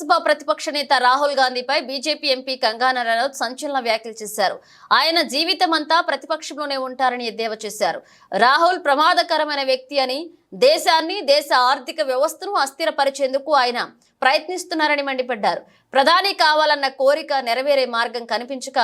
లోక్సభ ప్రతిపక్ష నేత Rahul గాంధీపై BJP MP Kangana Ranaut సంచలన వ్యాఖ్యలు చేశారు. ఆయన జీవితమంతా ప్రతిపక్షంలోనే ఉంటారని ఎద్దేవా చేశారు. రాహుల్ ప్రమాదకరమైన వ్యక్తి అని, దేశాన్ని, దేశ ఆర్థిక వ్యవస్థను అస్థిరపరిచేందుకు ఆయన ప్రయత్నిస్తున్నారని మండిపడ్డారు. ప్రధాని కావాలన్న కోరిక నెరవేరే మార్గం కనిపించక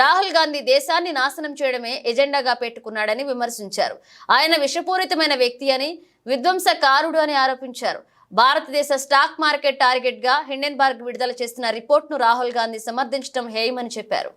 రాహుల్ గాంధీ దేశాన్ని నాశనం చేయడమే ఎజెండాగా పెట్టుకున్నాడని విమర్శించారు. ఆయన విషపూరితమైన వ్యక్తి అని, విధ్వంసకారుడు అని ఆరోపించారు. భారతదేశ స్టాక్ మార్కెట్ టార్గెట్ గా హిండెన్బర్గ్ విడుదల చేసిన రిపోర్ట్ను రాహుల్ గాంధీ సమర్థించడం హేయమని చెప్పారు.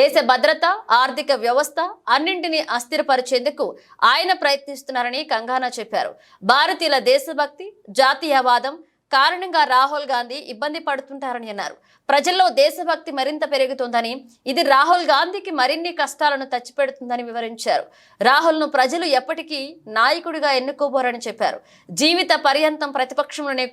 దేశ భద్రత, ఆర్థిక వ్యవస్థ అన్నింటినీ అస్థిరపరిచేందుకు ఆయన ప్రయత్నిస్తున్నారని కంగనా చెప్పారు. భారతీయుల దేశభక్తి, జాతీయవాదం కారణంగా రాహుల్ గాంధీ ఇబ్బంది పడుతుంటారని అన్నారు. ప్రజల్లో దేశభక్తి మరింత పెరుగుతోందని, ఇది రాహుల్ గాంధీకి మరిన్ని కష్టాలను తెచ్చిపెడుతుందని వివరించారు. రాహుల్ ను ప్రజలు ఎప్పటికీ నాయకుడిగా ఎన్నుకోబోరని చెప్పారు. జీవిత పర్యంతం ప్రతిపక్షంలోనే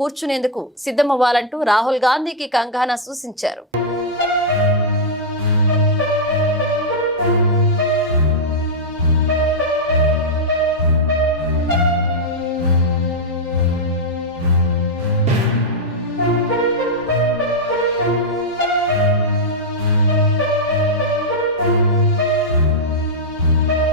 కూర్చునేందుకు సిద్ధమవ్వాలంటూ రాహుల్ గాంధీకి కంగనా సూచించారు.